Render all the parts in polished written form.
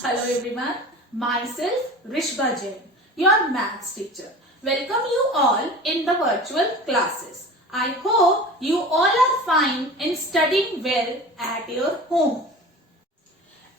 Hello everyone, myself Rishba Jain, your maths teacher. Welcome you all in the virtual classes. I hope you all are fine and studying well at your home.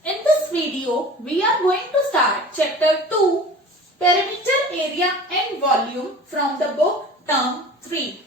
In this video, we are going to start chapter 2, Perimeter, Area and Volume from the book Term 3.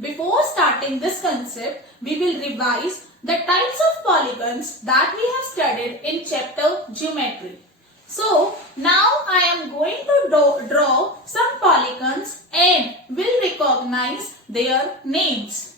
Before starting this concept, we will revise the types of polygons that we have studied in chapter Geometry. So, now I am going to draw some polygons and will recognize their names.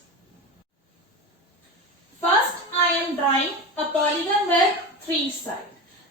First, I am drawing a polygon with 3 sides.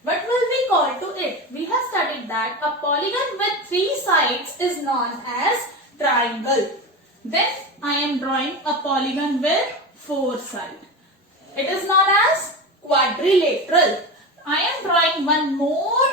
What will we call to it? We have studied that a polygon with 3 sides is known as triangle. Then I am drawing a polygon with 4 sides. It is known as quadrilateral. I am drawing one more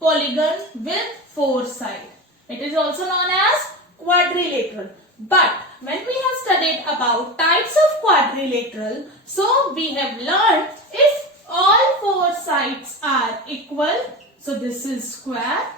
polygon with 4 sides. It is also known as quadrilateral. But when we have studied about types of quadrilateral, so we have learned if all 4 sides are equal, so this is square,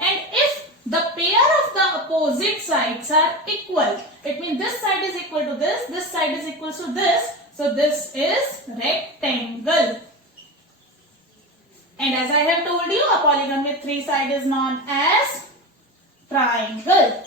and if the pair of the opposite sides are equal, it means this side is equal to this side is equal to this, so this is rectangle. And as I have told you, a polygon with 3 sides is known as triangle.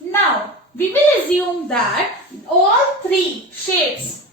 Now, we will assume that all 3 shapes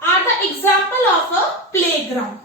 are the example of a playground.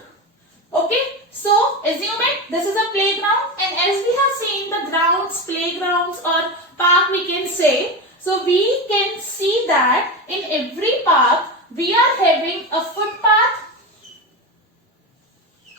Okay, so assume it, this is a playground, and as we have seen the grounds, playgrounds or park we can say, so we can see that in every park we are having a footpath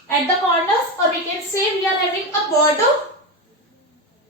at the corners, or we can say we are having a border.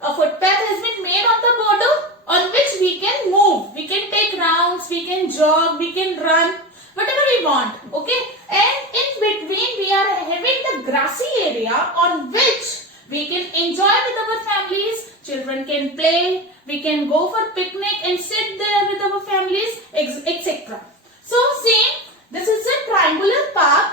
A footpath has been made on the border on which we can move, we can take rounds, we can jog, we can run, whatever we want, okay? And in between we are having the grassy area on which we can enjoy with our families, children can play, we can go for picnic and sit there with our families, etc. So same, this is a triangular park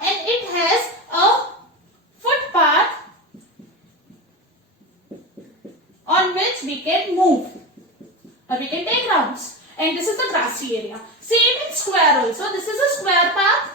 and it has a footpath on which we can move or we can take rounds. And this is the grassy area. Same in square also. This is a square path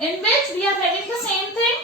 in which we are having the same thing.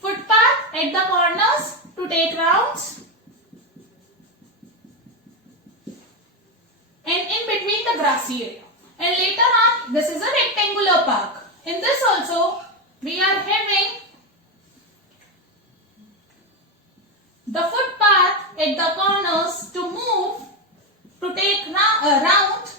Footpath at the corners to take rounds. And in between the grassy area. And later on, this is a rectangular park. In this also, we are having the footpath at the corners to move, to take round,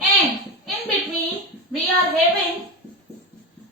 and in between we are having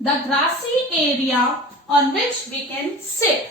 the grassy area on which we can sit.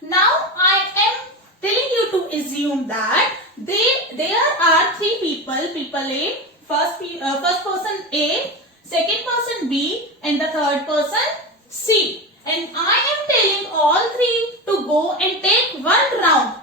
Now I am telling you to assume that there are 3 people, people A, first person A, second person B and the third person C. And I am telling all 3 to go and take one round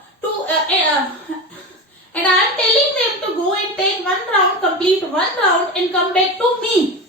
and I am telling them to go and take one round, complete one round and come back to me.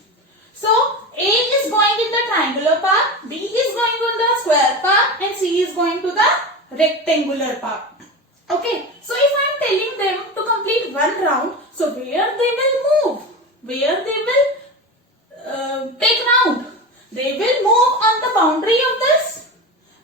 So A is going in the triangular park, B is going to the square park and C is going to the rectangular park. Okay, so if I am telling them to complete one round, so where they will move? Where they will take round? They will move on the boundary of this,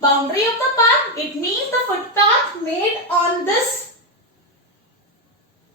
boundary of the park. It means the footpath made on this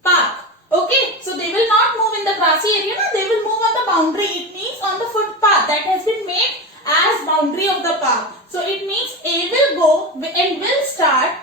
park. Okay, so they will not move in the grassy area, no? They will move on the boundary. It means on the footpath that has been made as boundary of the park. So it means A will go and will start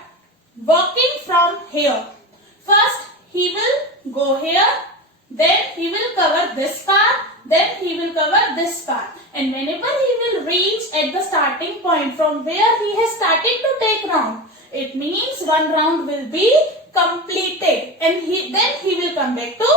walking from here. First he will go here, then he will cover this path, then he will cover this path. And whenever he will reach at the starting point from where he has started to take round, it means one round will be completed and then he will come back to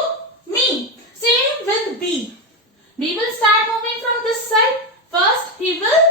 me. Same with B. We will start moving from this side. First he will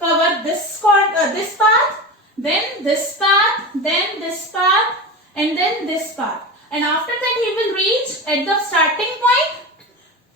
cover this path, then this path, then this path and then this path. And after that he will reach at the starting point.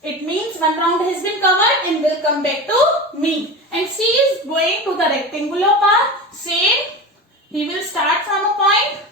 It means one round has been covered and will will come back to me. And C is going to the rectangular path. Same. He will start from a point.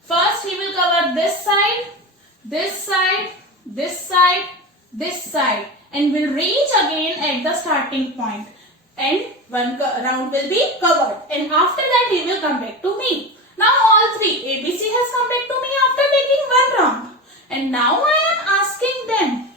First he will cover this side, this side, this side, this side, and will reach again at the starting point. And one round will be covered. And after that he will come back to me. Now all three ABC has come back to me after taking one round. And now I am asking them,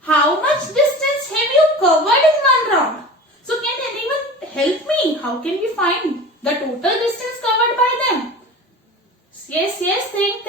how much distance have you covered in one round? So can anyone help me? How can we find the total distance covered by them? Yes, think.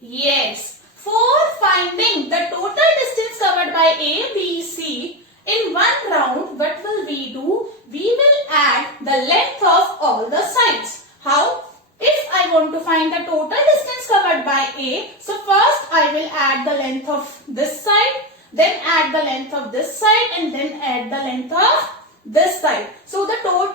Yes. For finding the total distance covered by A, B, C in one round, what will we do? We will add the length of all the sides. How? If I want to find the total distance covered by A, so first I will add the length of this side, then add the length of this side, and then add the length of this side. So the total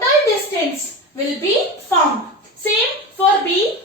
distance will be found. Same for B.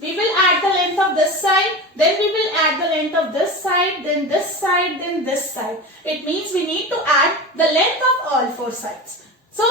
We will add the length of this side, then we will add the length of this side, then this side, then this side. It means we need to add the length of all four sides. So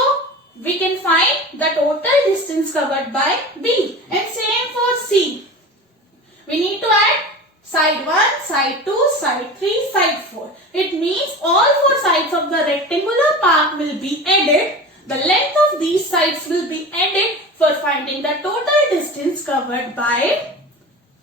we can find the total distance covered by B. And same for C. We need to add side 1, side 2, side 3, side 4. It means all four sides of the rectangular path will be added. The length of these sides will be added for finding the total distance covered by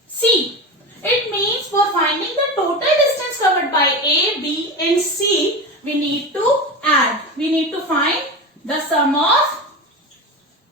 C. It means for finding the total distance covered by A, B and C, we need to add. We need to find the sum of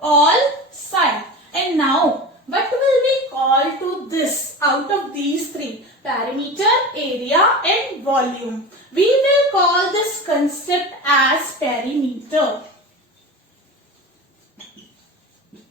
all sides. And now, what will we call to this out of these three? Perimeter, area and volume. We will call this concept as perimeter.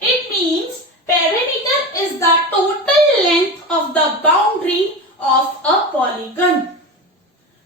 It means perimeter is the total length of the boundary of a polygon.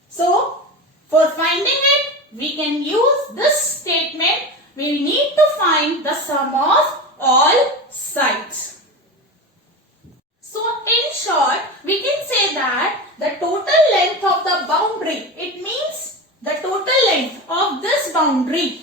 So, for finding it, we can use this statement. We need to find the sum of all sides. So, in short, we can say that the total length of the boundary, it means the total length of this boundary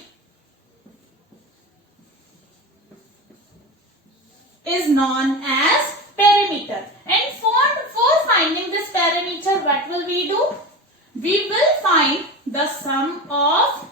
is known as perimeter. And for finding this perimeter, what will we do? We will find the sum of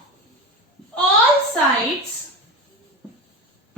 all sides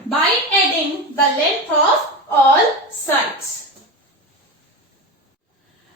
by adding the length of all sides.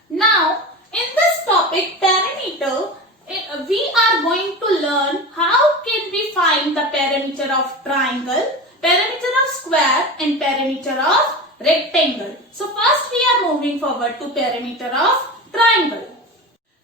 Now, in this topic perimeter, we are going to learn how can we find the perimeter of triangle, perimeter of square and perimeter of rectangle. So first we are moving forward to perimeter of triangle.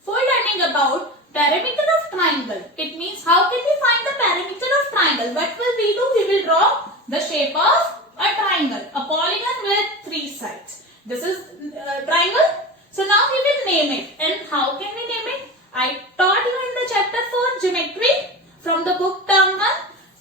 For learning about perimeter of triangle, it means how can we find the perimeter of triangle? What will we do? We will draw the shape of a triangle, a polygon with three sides. This is triangle. So now we will name it. And how can we name it? I taught you in the chapter 4 geometry from the book term 1.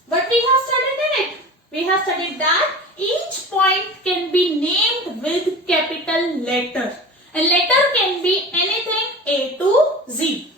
What we have studied in it? We have studied that each point can be named with capital letter. And letter can be anything A to Z.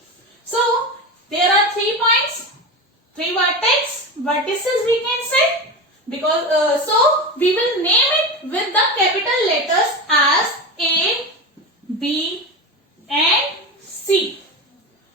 So, there are 3 points, 3 vertices we can say. Because so, we will name it with the capital letters as A, B and C.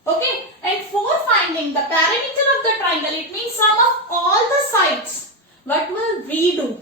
Okay. And for finding the perimeter of the triangle, it means sum of all the sides. What will we do?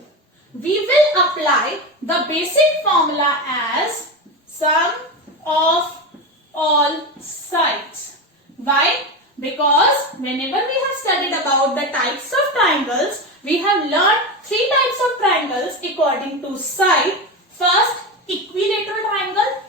We will apply the basic formula as sum of all sides. Why? Because whenever we have studied about the types of triangles, we have learned 3 types of triangles according to side. First, equilateral triangle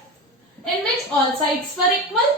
in which all sides were equal.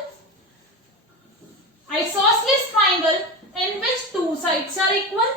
Isosceles triangle in which 2 sides are equal.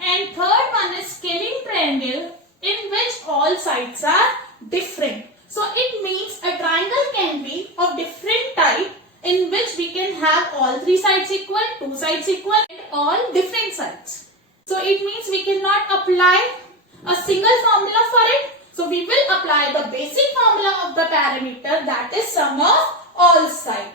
And third one is scalene triangle in which all sides are different. So it means a triangle can be of different type in which we can have all 3 sides equal, 2 sides equal and all different sides. So it means we cannot apply a single formula for it. So we will apply the basic formula of the perimeter, that is sum of all sides.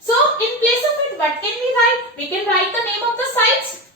So in place of it, what can we write? We can write the name of the sides.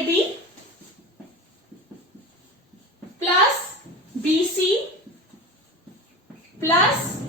AB plus BC plus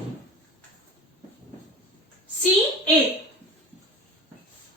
CA.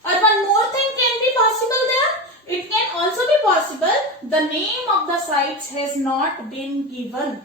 Or one more thing can be possible there. It can also be possible the name of the sites has not been given.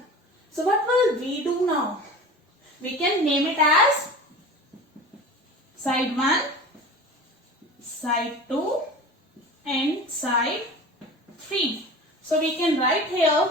So what will we do now? We can name it as site 1, site 2 and site 3. So we can write here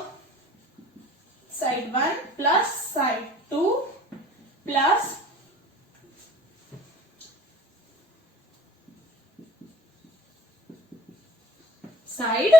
site 1 plus site 2 plus side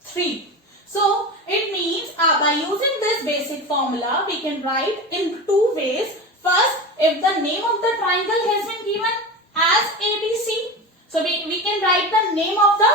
3. So it means by using this basic formula we can write in two ways. First, if the name of the triangle has been given as ABC, so we can write the name of the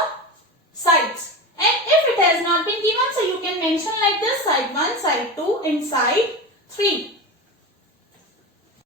sides. And if it has not been given, so you can mention like this side 1, side 2 and side 3.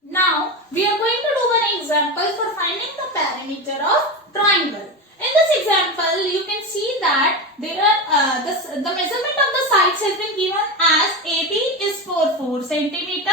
Now we are going to do an example for finding the perimeter of triangle. In this example, you can see that there are the measurement of the sides has been given as AB is for 4 cm,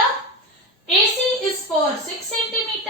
AC is for 6 cm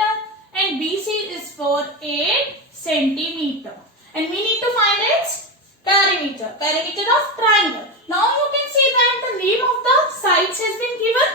and BC is for 8 cm. And we need to find its perimeter of triangle. Now you can see that the name of the sides has been given.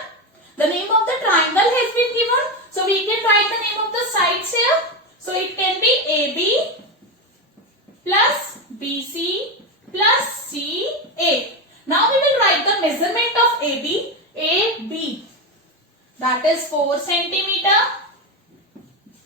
The name of the triangle has been given. So we can write the name of the sides here. So it can be AB plus BC plus CA. Now we will write the measurement of AB. AB, that is 4 cm.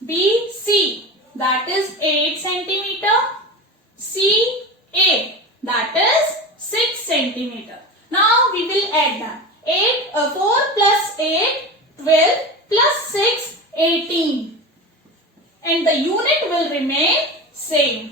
BC, that is 8 cm. CA, that is 6 cm. Now we will add them. 4 plus 8, 12 plus 6, 18. And the unit will remain same.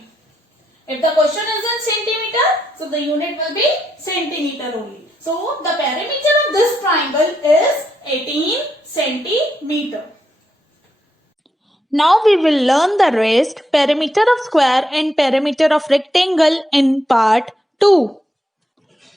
If the question is in centimeter, so the unit will be centimeter only. So the perimeter of this triangle is 18 centimeter. Now we will learn the rest, perimeter of square and perimeter of rectangle in part 2.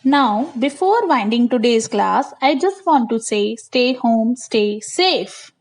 Now, before winding today's class, I just want to say stay home, stay safe.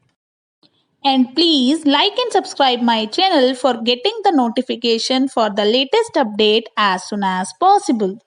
And please like and subscribe my channel for getting the notification for the latest update as soon as possible.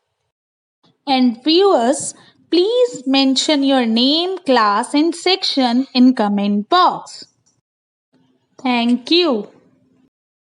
And viewers, please mention your name, class and section in comment box. Thank you.